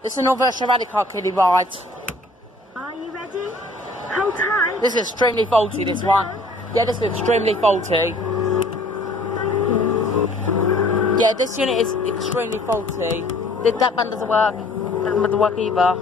This is another rally car kiddie ride. Are you ready? Hold tight. This is extremely faulty, this one. Yeah, this is extremely faulty. Yeah, this unit is extremely faulty. That button doesn't work. Doesn't work either.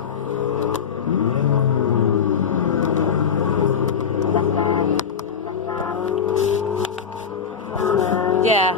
Yeah.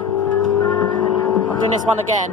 I'm doing this one again.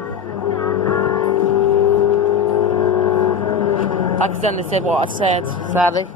I accidentally said what I said, sadly.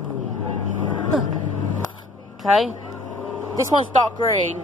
Okay. This one's dark green.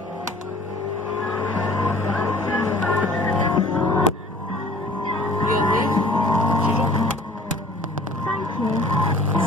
Thank you.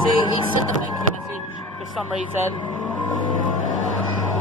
See, he's sent the thank you message for some reason.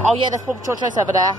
Oh yeah, there's Paw Patrol Chase over there.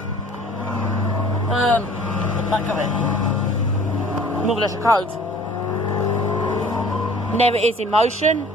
Back of it. Northern Leisure Code. There it is in motion.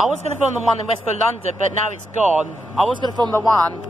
I was going to film the one in Westfield, London, but now it's gone. I was going to film the one.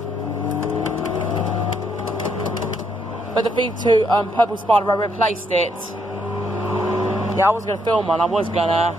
But the V2 Purple Spider, I replaced it. Yeah, I was going to film one. I was going to.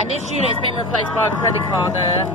And this unit has been replaced by a credit card there.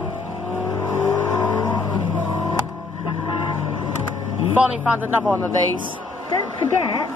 Finally found another one of these. Don't forget.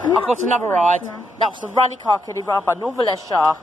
I've got another ride. That was the rally car kiddie ride by Northern Leisure.